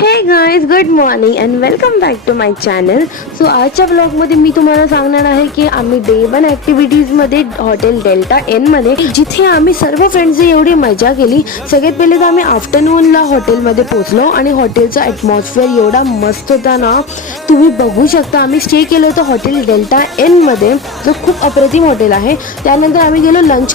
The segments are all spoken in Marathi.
हे guys, good morning and welcome back to my channel. So आजच्या ब्लॉगमध्ये मी तुम्हाला सांगणार आहे की आम्ही डे 1 ॲक्टिव्हिटीजमध्ये हॉटेल डेल्टा एनमध्ये जिथे आम्ही सर्व फ्रेंड्सनी एवढी मजा केली. सगळ्यात पहिले तर आम्ही आफ्टरनूनला हॉटेलमध्ये पोहोचलो आणि हॉटेलचा ॲटमॉस्फिअर एवढा मस्त होता ना, तुम्ही बघू शकता. आम्ही स्टे केलं होतं हॉटेल डेल्टा एनमध्ये, जो खूप अप्रतिम हॉटेल आहे. त्यानंतर आम्ही गेलो लंच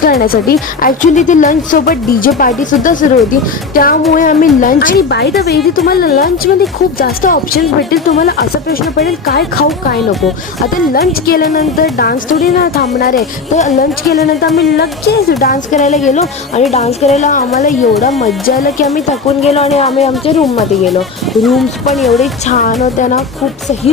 करण्यासाठी. ॲक्च्युली ते लंचसोबत DJ पार्टीसुद्धा सुरू होती, त्यामुळे आम्ही लंच. आणि बाय द वे, तुम्हाला लंचमध्ये खूप जास्त ऑप्शन्स भेटतील. तुम्हाला असा प्रश्न पडेल काय खाऊ काय नको. आता लंच केल्यानंतर डान्स थोडी ना थांबणार आहे, तर लंच केल्यानंतर आम्ही लगेच डान्स करायला गेलो. आणि डान्स करायला आम्हाला एवढा मज्जा आला की आम्ही थकून गेलो आणि आम्ही आमच्या रूममध्ये गेलो. रूम्स पण एवढे छान होत्या ना, खूप सही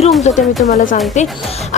रूम्स होते, मी तुम्हाला सांगते.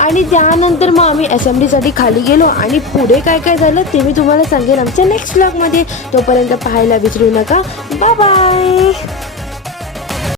आणि त्यानंतर मग आम्ही असेंब्लीसाठी खाली गेलो आणि पुढे काय काय झालं ते मी तुम्हाला सांगेन आमच्या नेक्स्ट व्लॉगमध्ये. तोपर्यंत पाहायला विसरू नका. Bye bye.